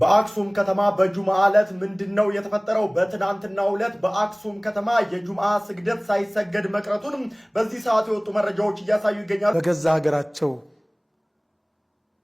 በአክሱም ከተማ በጁምዓ ዕለት ምንድነው የተፈጠረው? በትናንትናው ዕለት በአክሱም ከተማ የጁምዓ ስግደት ሳይሰገድ መቅረቱን በዚህ ሰዓት የወጡ መረጃዎች እያሳዩ ይገኛሉ። በገዛ ሀገራቸው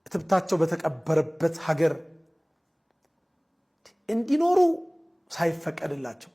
እትብታቸው በተቀበረበት ሀገር እንዲኖሩ ሳይፈቀድላቸው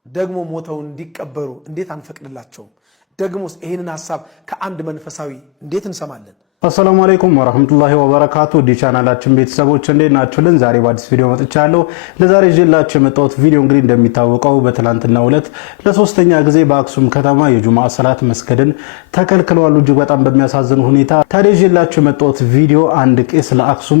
ደግሞ ሞተው እንዲቀበሩ እንዴት አንፈቅድላቸውም? ደግሞስ ይሄንን ሐሳብ ከአንድ መንፈሳዊ እንዴት እንሰማለን? አሰላሙ አለይኩም ወራህመቱላሂ ወበረካቱ ዲቻናላችን ቤተሰቦች እንዴት ናችሁልን? ዛሬ በአዲስ ቪዲዮ መጥቻለሁ። ለዛሬ ይዤላችሁ የመጣሁት ቪዲዮ እንግዲህ እንደሚታወቀው በትላንትናው ዕለት ለሶስተኛ ጊዜ በአክሱም ከተማ የጁምዓ ሰላት መስገድን ተከልክለዋል፣ እጅግ በጣም በሚያሳዝን ሁኔታ። ታዲያ ይዤላችሁ የመጣሁት ቪዲዮ አንድ ቄስ ለአክሱም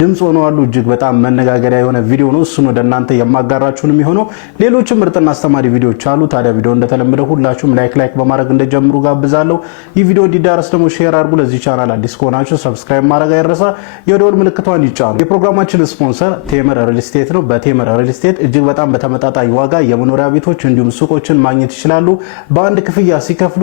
ድምጽ ሆነዋል። እጅግ በጣም መነጋገሪያ የሆነ ቪዲዮ ነው። እሱን ወደ እናንተ የማጋራችሁን የሚሆነው ሌሎችም ምርጥና አስተማሪ ቪዲዮዎች አሉ። ታዲያ ቪዲዮ እንደተለመደው ሁላችሁም ላይክ በማድረግ እንደጀምሩ ጋብዛለሁ። ይህ ቪዲዮ እንዲዳረስ ደግሞ ሼር አድርጉ። ለዚህ ቻናል አዲስ ከሆናችሁ ሰብስክራይብ ማድረግ አይረሳ፣ የደወል ምልክቷን ይጫኑ። የፕሮግራማችን ስፖንሰር ቴምር ሪል ስቴት ነው። በቴምር ሪል ስቴት እጅግ በጣም በተመጣጣኝ ዋጋ የመኖሪያ ቤቶች እንዲሁም ሱቆችን ማግኘት ይችላሉ። በአንድ ክፍያ ሲከፍሉ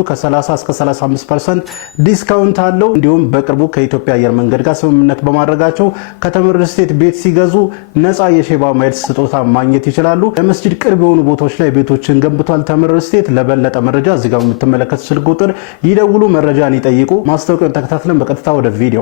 ከ30 እስከ 35% ዲስካውንት አለው። እንዲሁም በቅርቡ ከኢትዮጵያ አየር መንገድ ጋር ስምምነት በማድረጋቸው ከቴምር ሪል ስቴት ቤት ሲገዙ ነፃ የሼባ ማይልስ ስጦታ ማግኘት ይችላሉ። ለመስጂድ ቅርብ የሆኑ ቦታዎች ላይ ቤቶችን ገንብቷል ቴምር ሪል ስቴት። ለበለጠ መረጃ እዚህ ጋር የምትመለከቱ ስልክ ቁጥር ይደውሉ፣ መረጃን ይጠይቁ። ማስታወቂያውን ተከታትለን በቀጥታ ወደ ቪዲዮ።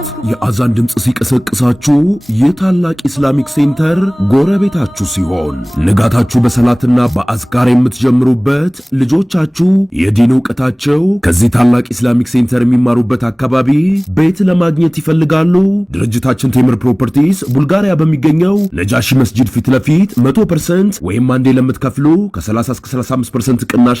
የአዛን ድምጽ ሲቀሰቅሳችሁ የታላቅ ኢስላሚክ ሴንተር ጎረቤታችሁ ሲሆን ንጋታችሁ በሰላትና በአዝካር የምትጀምሩበት፣ ልጆቻችሁ የዲን ዕውቀታቸው ከዚህ ታላቅ ኢስላሚክ ሴንተር የሚማሩበት አካባቢ ቤት ለማግኘት ይፈልጋሉ? ድርጅታችን ቴምር ፕሮፐርቲስ ቡልጋሪያ በሚገኘው ነጃሺ መስጂድ ፊት ለፊት 100% ወይም አንዴ ለምትከፍሉ ከ30 እስከ 35% ቅናሽ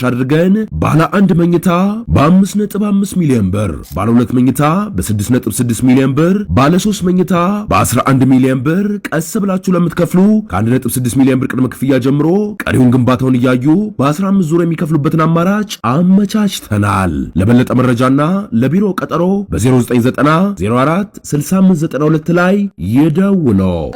አድርገን ባለ አንድ መኝታ በ5.5 ሚሊዮን ብር፣ ባለ ሁለት መኝታ በ6.6 ሚሊዮን ብር፣ ባለ 3 መኝታ በ11 ሚሊዮን ብር ቀስ ብላችሁ ለምትከፍሉ ከ1.6 ሚሊዮን ብር ቅድመ ክፍያ ጀምሮ ቀሪውን ግንባታውን እያዩ በ15 ዙር የሚከፍሉበትን አማራጭ አመቻችተናል። ለበለጠ መረጃና ለቢሮ ቀጠሮ በ0990 04 6592 ላይ ይደውሉ።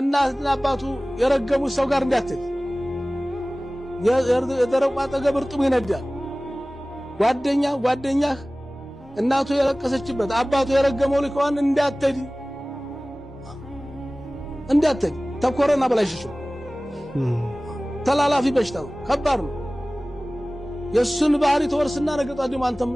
እናትና አባቱ የረገሙት ሰው ጋር እንዳትል፣ የደረቁ አጠገብ እርጥቡ ይነዳል። ጓደኛህ እናቱ የለቀሰችበት አባቱ የረገመው ልከዋን እንዳትሄድ ተኮረና በላሽሽ ተላላፊ በሽታው ከባድ ነው። የሱን ባህሪ ተወርስና ነገ ጧት ደግሞ አንተም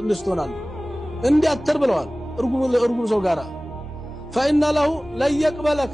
እንደስተሆናል እንዳትተር ብለዋል። እርጉም ሰው ጋራ فإن له لا يقبلك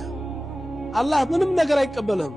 አላህ ምንም ነገር አይቀበልህም።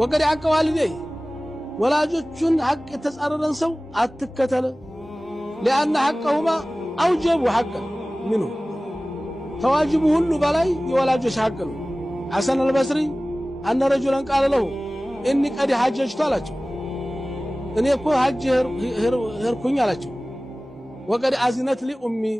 ወቀድ አቀዋልዴ ወላጆቹን ሐቅ የተጻረረን ሰው አትከተለ لأن حقهما أوجب حقا منه فواجبه كله بلاي يولاجوش حقا. حسن البصري أن رجلا قال له إني قد حججت አላቸው። እኔ እኮ ሐጅ ሄርኩኝ አላቸው። ወቀድ አዝነት لي أمي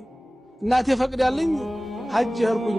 እናቴ ፈቅዳልኝ ሐጅ ሄርኩኝ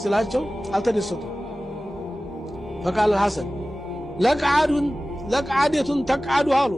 ስላቸው አልተደሰቱም። فقال الحسن لك عادة تقعد አሉ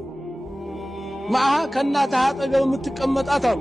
معها كناتها አጠገብ የምትቀመጣት አሉ።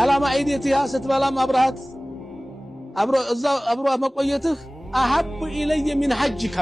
አላማ አይዲቲያ ስትበላም አብረሃት አብሮ መቆየትህ አሐብ ኢለየ ሚን ሐጅከ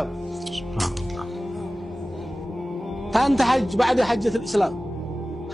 ታንተ ሐጅ بعد حجة الإسلام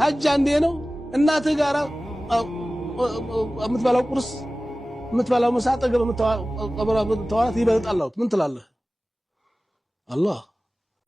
ሐጅ አንዴ ነው። እናትህ ጋር የምትበላው ቁርስ የምትበላው ምሳ አጠገብ የምትተዋት ይበልጣል። ምን ትላለህ?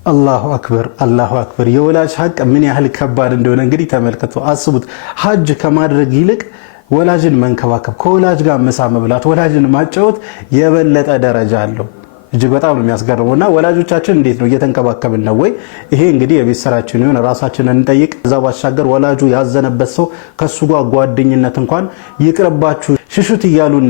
አላሁ አክበር። የወላጅ ሐቅ ምን ያህል ከባድ እንደሆነ እንግዲህ ተመልከቱ። አስቡት፣ ሐጅ ከማድረግ ይልቅ ወላጅን መንከባከብ፣ ከወላጅ ጋር ምሳ መብላት፣ ወላጅን ማጫወት የበለጠ ደረጃ አለው። እጅግ በጣም ነው የሚያስገርመውና ወላጆቻችን እንዴት ነው እየተንከባከብን ነው ወይ? ይሄ እንግዲህ የቤት ስራችን ይሁን፣ ራሳችንን እንጠይቅ። እዛ ባሻገር ወላጁ ያዘነበት ሰው ከሱ ጋር ጓደኝነት እንኳን ይቅርባችሁ ሽሹት እያሉን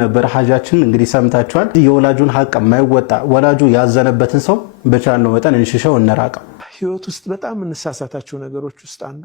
ነበር። ሐጃችን እንግዲህ ሰምታችኋል። የወላጁን ሐቅ የማይወጣ ወላጁ ያዘነበትን ሰው በቻልነው መጠን እንሽሸው፣ እንራቀው። ህይወት ውስጥ በጣም እንሳሳታቸው ነገሮች ውስጥ አንዱ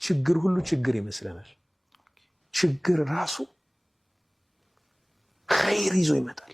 ችግር ሁሉ ችግር ይመስለናል። ችግር ራሱ ኸይር ይዞ ይመጣል።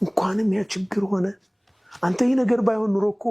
እንኳንም ያ ችግር ሆነ አንተ ይሄ ነገር ባይሆን ኑሮ እኮ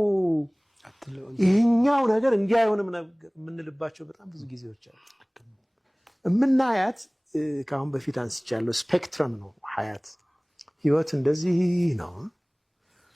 ይሄኛው ነገር እንዲህ አይሆንም ነገር የምንልባቸው በጣም ብዙ ጊዜዎች አሉ። እምናያት ከአሁን በፊት አንስቻለሁ፣ ስፔክትረም ነው ሐያት። ህይወት እንደዚህ ነው።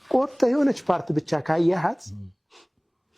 ቆርጠ የሆነች ፓርት ብቻ ካያሃት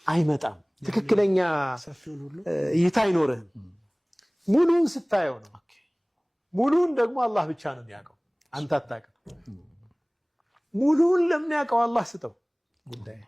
አይመጣም። ትክክለኛ እይታ አይኖርህም። ሙሉን ስታየው ነው። ሙሉን ደግሞ አላህ ብቻ ነው የሚያውቀው፣ አንተ አታውቅም። ሙሉውን ለሚያውቀው አላህ ስጠው ጉዳይ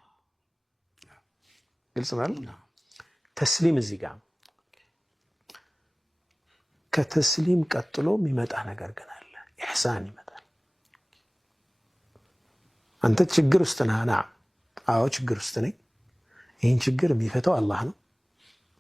ግልጽ ነው። ተስሊም እዚህ ጋር ከተስሊም ቀጥሎ የሚመጣ ነገር ግን አለ። ኢሕሳን ይመጣል። አንተ ችግር ውስጥ ነህ። አዎ ችግር ውስጥ ነኝ። ይህን ችግር የሚፈታው አላህ ነው።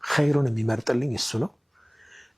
ኸይሩን የሚመርጥልኝ እሱ ነው።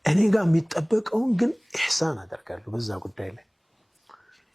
እኔ ጋር የሚጠበቀውን ግን ኢሕሳን አደርጋለሁ። በዛ ጉዳይ ላይ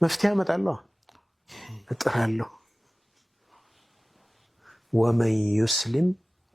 መፍትሄ አመጣለሁ፣ እጥራለሁ። ወመን ዩስሊም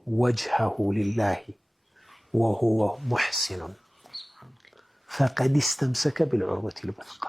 ወጅሀሁ ሊላሂ ወሁወ ሙሕሲኑን ፈቀድ እስተምሰከ ቢልዑርወቲል ውስቃ።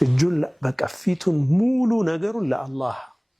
እጁን በቃ ፊቱን ሙሉ ነገሩን ለአላህ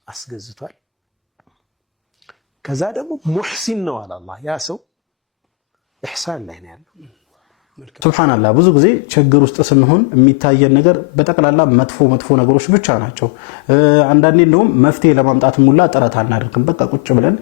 አስገዝቷል። ከዛ ደግሞ ሙሕሲን ነው አለ አላህ። ያ ሰው ኢሕሳን ላይ ነው ያለው። ሱብሃንአላህ ብዙ ጊዜ ችግር ውስጥ ስንሆን የሚታየን ነገር በጠቅላላ መጥፎ ነገሮች ብቻ ናቸው። አንዳንዴ እንደውም መፍትሄ ለማምጣት ሙላ ጥረት አናደርግም። በቃ ቁጭ ብለን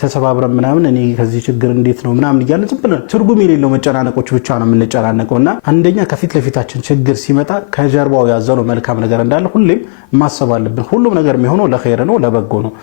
ተሰባብረን ምናምን እኔ ከዚህ ችግር እንዴት ነው ምናምን እያልን ዝም ብለን ትርጉም የሌለው መጨናነቆች ብቻ ነው የምንጨናነቀውና አንደኛ ከፊት ለፊታችን ችግር ሲመጣ ከጀርባው ያዘለው መልካም ነገር እንዳለ ሁሌም ማሰብ አለብን። ሁሉም ነገር የሚሆነው ለኸይር ነው፣ ለበጎ ነው።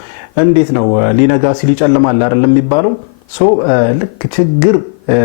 እንዴት ነው ሊነጋ ሲል ይጨልማል አይደለም የሚባለው? ልክ ችግር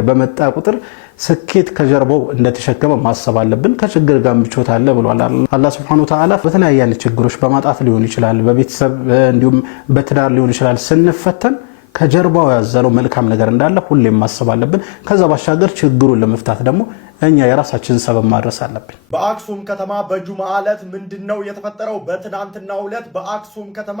በመጣ ቁጥር ስኬት ከጀርባው እንደተሸከመ ማሰብ አለብን። ከችግር ጋር ምቾት አለ ብሏል አላህ Subhanahu Wa Ta'ala። በተለያየ ችግሮች በማጣት ሊሆን ይችላል፣ በቤተሰብ እንዲሁም በትዳር ሊሆን ይችላል። ስንፈተን ከጀርባው ያዘለው መልካም ነገር እንዳለ ሁሌም ማሰብ አለብን። ከዛ ባሻገር ችግሩን ለመፍታት ደግሞ እኛ የራሳችንን ሰበብ ማድረስ አለብን። በአክሱም ከተማ በጁምዓ ዕለት ምንድነው የተፈጠረው? በትናንትናው ዕለት በአክሱም ከተማ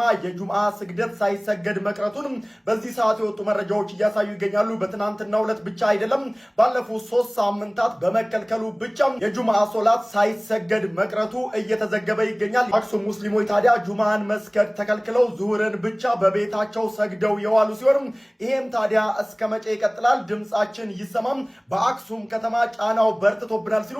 የጁምዓ ስግደት ሳይሰገድ መቅረቱን በዚህ ሰዓት የወጡ መረጃዎች እያሳዩ ይገኛሉ። በትናንትናው ዕለት ብቻ አይደለም፣ ባለፉት 3 ሳምንታት በመከልከሉ ብቻ የጁምዓ ሶላት ሳይሰገድ መቅረቱ እየተዘገበ ይገኛል። አክሱም ሙስሊሞች ታዲያ ጁምዓን መስገድ ተከልክለው ዙሁርን ብቻ በቤታቸው ሰግደው የዋሉ ሲሆን ይሄም ታዲያ እስከ መቼ ይቀጥላል? ድምጻችን ይሰማም። በአክሱም ከተማ ጫናው በርትቶብናል ሲሉ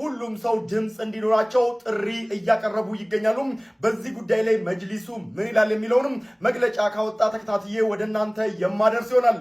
ሁሉም ሰው ድምጽ እንዲኖራቸው ጥሪ እያቀረቡ ይገኛሉ። በዚህ ጉዳይ ላይ መጅሊሱ ምን ይላል የሚለውንም መግለጫ ካወጣ ተከታትዬ ወደ እናንተ የማደርስ ይሆናል።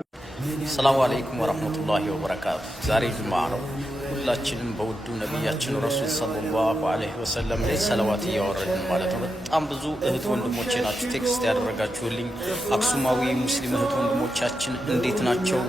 ሰላም አለይኩም ወራህመቱላሂ ወበረካቱ። ዛሬ ጁምዓ ነው። ሁላችንም በውዱ ነብያችን ረሱል ሰለላሁ ዐለይሂ ወሰለም ላይ ሰለዋት እያወረድን ማለት ነው። በጣም ብዙ እህት ወንድሞቼ ናችሁ ቴክስት ያደረጋችሁልኝ። አክሱማዊ ሙስሊም እህት ወንድሞቻችን እንዴት ናቸው?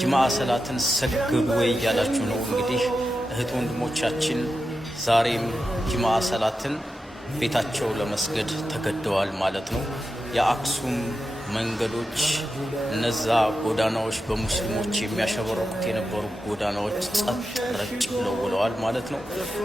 ጁምዓ ሰላትን ሰገዱ ወይ እያላችሁ ነው። እንግዲህ እህት ወንድሞቻችን ዛሬም ጁምዓ ሰላትን ቤታቸው ለመስገድ ተገደዋል ማለት ነው። የአክሱም መንገዶች እነዛ ጎዳናዎች በሙስሊሞች የሚያሸበረቁት የነበሩ ጎዳናዎች ጸጥ ረጭ ብለው ውለዋል ማለት ነው።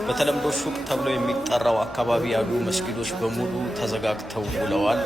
በተለምዶ ሱቅ ተብሎ የሚጠራው አካባቢ ያሉ መስጊዶች በሙሉ ተዘጋግተው ውለዋል።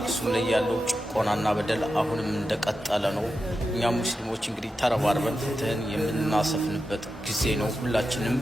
አክሱም ላይ ያለው ጭቆናና በደል አሁንም እንደቀጠለ ነው። እኛ ሙስሊሞች እንግዲህ ተረባርበን ፍትህን የምናሰፍንበት ጊዜ ነው። ሁላችንም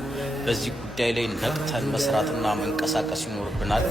በዚህ ጉዳይ ላይ ነቅተን መስራትና መንቀሳቀስ ይኖርብናል።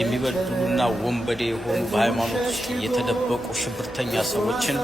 የሚበድሉና ወንበዴ የሆኑ በሃይማኖት ውስጥ የተደበቁ ሽብርተኛ ሰዎችን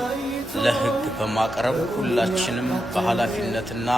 ለህግ በማቅረብ ሁላችንም በኃላፊነትና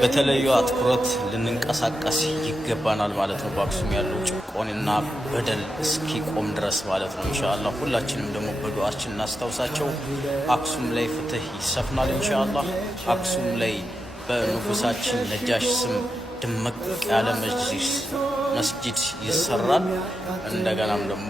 በተለዩ አትኩረት ልንንቀሳቀስ ይገባናል ማለት ነው። በአክሱም ያለው ጭቆናና በደል እስኪቆም ድረስ ማለት ነው። ኢንሻአላህ ሁላችንም ደግሞ በዱዓችን እናስታውሳቸው። አክሱም ላይ ፍትህ ይሰፍናል ኢንሻአላህ። አክሱም ላይ በንጉሳችን ነጃሽ ስም ድምቅ ያለ መስጂድ ይሰራል። እንደገናም ደግሞ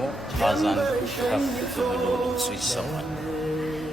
አዛን ከፍ ብሎ ልቅሶ ይሰማል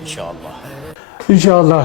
ኢንሻአላህ።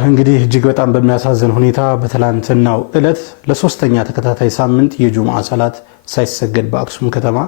እንግዲህ እጅግ በጣም በሚያሳዝን ሁኔታ በትላንትናው ዕለት ለሶስተኛ ተከታታይ ሳምንት የጁምዓ ሰላት ሳይሰገድ በአክሱም ከተማ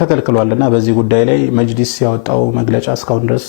ተከልክሏልና በዚህ ጉዳይ ላይ መጅሊስ ያወጣው መግለጫ እስካሁን ድረስ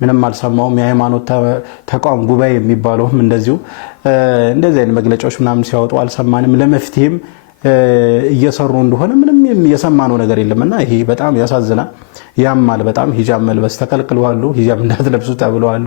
ምንም አልሰማውም። የሃይማኖት ተቋም ጉባኤ የሚባለውም እንደዚህ አይነት መግለጫዎች ምናምን ሲያወጡ አልሰማንም። ለመፍትሄም እየሰሩ እንደሆነ ምንም የሰማነው ነገር የለምና ይሄ በጣም ያሳዝናል። ያማል በጣም ሂጃብ መልበስ ተከልክለዋል። ሂጃብ እንዳትለብሱ ተብለዋል።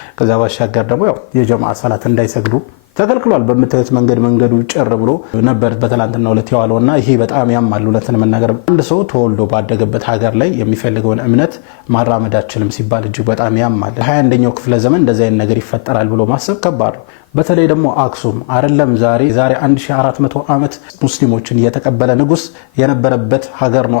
ከዛ ባሻገር ደግሞ ያው የጀማዓ ሰላት እንዳይሰግዱ ተከልክሏል። በመተት መንገዱ ጭር ብሎ ነበር በትላንትናው ዕለት የዋለውና ይሄ በጣም ያማል። ሁለቱንም መናገር አንድ ሰው ተወልዶ ባደገበት ሀገር ላይ የሚፈልገውን እምነት ማራመዳችንም ሲባል እጅግ በጣም ያማል። 21ኛው ክፍለ ዘመን እንደዚህ አይነት ነገር ይፈጠራል ብሎ ማሰብ ከባድ ነው። በተለይ ደግሞ አክሱም አይደለም ዛሬ 1400 ዓመት ሙስሊሞችን የተቀበለ ንጉስ የነበረበት ሀገር ነው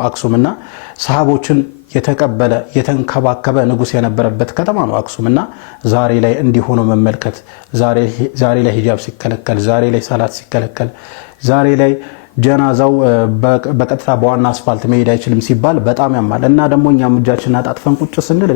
አክሱምና ሰሃቦችን የተቀበለ የተንከባከበ ንጉስ የነበረበት ከተማ ነው አክሱምና ዛሬ ላይ እንዲሆኑ መመልከት ዛሬ ላይ ሂጃብ ሲከለከል ዛሬ ላይ ሰላት ሲከለከል ዛሬ ላይ ጀናዛው በቀጥታ በዋና አስፋልት መሄድ አይችልም ሲባል በጣም ያማል እና ደግሞ እኛም እጃችንን አጣጥፈን ቁጭ ስንል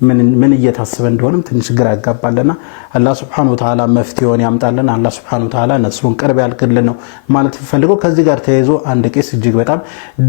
ምን እየታሰበ እንደሆነም ትንሽ ግራ ያጋባልና አላህ Subhanahu Wa Ta'ala መፍትሄውን ያምጣልን። አላህ Subhanahu Wa Ta'ala ነስሩን ቅርብ ያልክልን ነው ማለት ፈልገው። ከዚህ ጋር ተያይዞ አንድ ቄስ እጅግ በጣም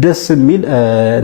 ደስ የሚል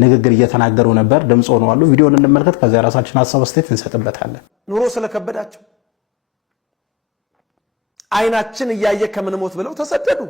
ንግግር እየተናገሩ ነበር። ድምጽ ሆነው አሉ። ቪዲዮውን እንመልከት። ከዛ ራሳችን ሐሳብ አስተያየት እንሰጥበታለን። ኑሮ ስለከበዳቸው አይናችን እያየ ከምንሞት ብለው ተሰደዱ።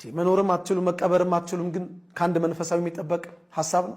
መኖርም አትችሉም መቀበርም አትችሉም፣ ግን ካንድ መንፈሳዊ የሚጠበቅ ሐሳብ ነው።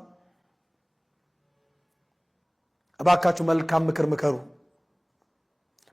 እባካችሁ መልካም ምክር ምከሩ።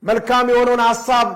መልካም የሆነውን ሐሳብ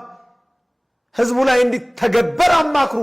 ህዝቡ ላይ እንዲተገበር አማክሩ።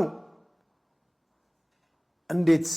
እንዴት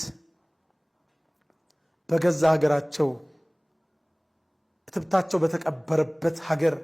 በገዛ ሀገራቸው እትብታቸው በተቀበረበት ሀገር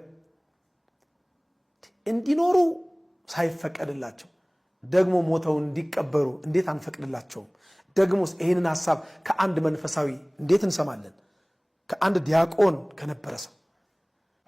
እንዲኖሩ ሳይፈቀድላቸው ደግሞ ሞተው እንዲቀበሩ እንዴት አንፈቅድላቸው? ደግሞስ ይሄንን ሐሳብ ከአንድ መንፈሳዊ እንዴት እንሰማለን? ከአንድ ዲያቆን ከነበረ ሰው፣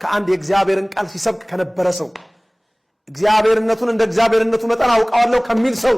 ከአንድ የእግዚአብሔርን ቃል ሲሰብክ ከነበረ ሰው፣ እግዚአብሔርነቱን እንደ እግዚአብሔርነቱ መጠን አውቀዋለሁ ከሚል ሰው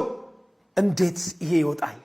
እንዴት ይሄ ይወጣል?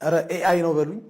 አረ ኤአይ ነው በሉኝ።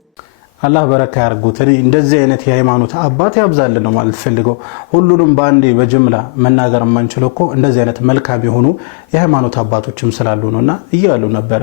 አላህ በረካ ያርጉት። እንደዚህ አይነት የሃይማኖት አባት ያብዛልን ነው ማለት ፈልገው። ሁሉንም ባንዴ በጅምላ መናገር ማንችለው እኮ እንደዚህ አይነት መልካም የሆኑ የሃይማኖት አባቶችም ስላሉ ነውና እያሉ ነበር።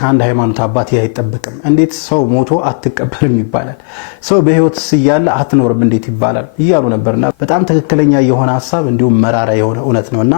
ከአንድ ሃይማኖት አባት አይጠበቅም። እንዴት ሰው ሞቶ አትቀበልም ይባላል? ሰው በህይወት ሲያለ አትኖርም እንዴት ይባላል? እያሉ ነበርና በጣም ትክክለኛ የሆነ ሐሳብ እንዲሁም መራራ የሆነ እውነት ነውና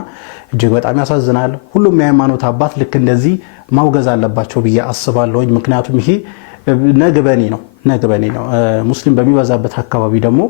እጅግ በጣም ያሳዝናል። ሁሉም የሃይማኖት አባት ልክ እንደዚህ ማውገዝ አለባቸው ብዬ አስባለሁ። ምክንያቱም ይሄ ነግበኔ ነው። ሙስሊም በሚበዛበት አካባቢ ደግሞ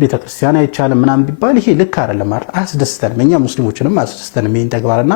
ቤተክርስቲያን አይቻልም ምናምን ቢባል ይሄ ልክ አይደለም ማለት አያስደስተንም። እኛ ሙስሊሞችንም አያስደስተንም ይሄን ተግባርና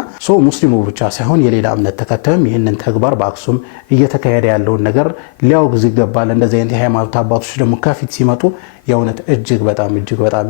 ሙስሊሙ ብቻ ሳይሆን የሌላ እምነት ተከታይም ይሄንን ተግባር በአክሱም እየተካሄደ ያለውን ነገር ሊያወግዝ ይገባል። እንደዚህ አይነት የሃይማኖት አባቶች ደግሞ ከፊት ሲመጡ የእውነት እጅግ በጣም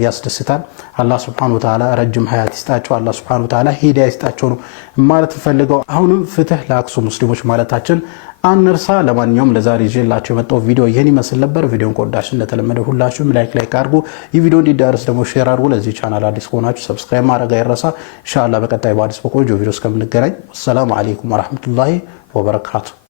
ያስደስታል። አላህ Subhanahu Wa Ta'ala ረጅም ሀያት ይስጣቸው። አላህ Subhanahu Wa Ta'ala ሂዳያ ይስጣቸው ነው ማለት ፈልገው። አሁንም ፍትህ ለአክሱም ሙስሊሞች ማለታችን አንርሳ። ለማንኛውም ለዛሬ ይዤላችሁ የመጣው ቪዲዮ ይሄን ይመስል ነበር። ቪዲዮን ከወዳችሁ እንደተለመደ ሁላችሁም ላይክ አድርጉ። ይህ ቪዲዮ እንዲዳረስ ደግሞ ሼር አድርጉ። ለዚህ ቻናል አዲስ ከሆናችሁ ሰብስክራይብ ማድረግ አይረሳ። ኢንሻአላህ በቀጣይ በአዲስ በቆንጆ ቪዲዮ እስከምንገናኝ ሰላም አለይኩም ወራህመቱላሂ ወበረካቱ።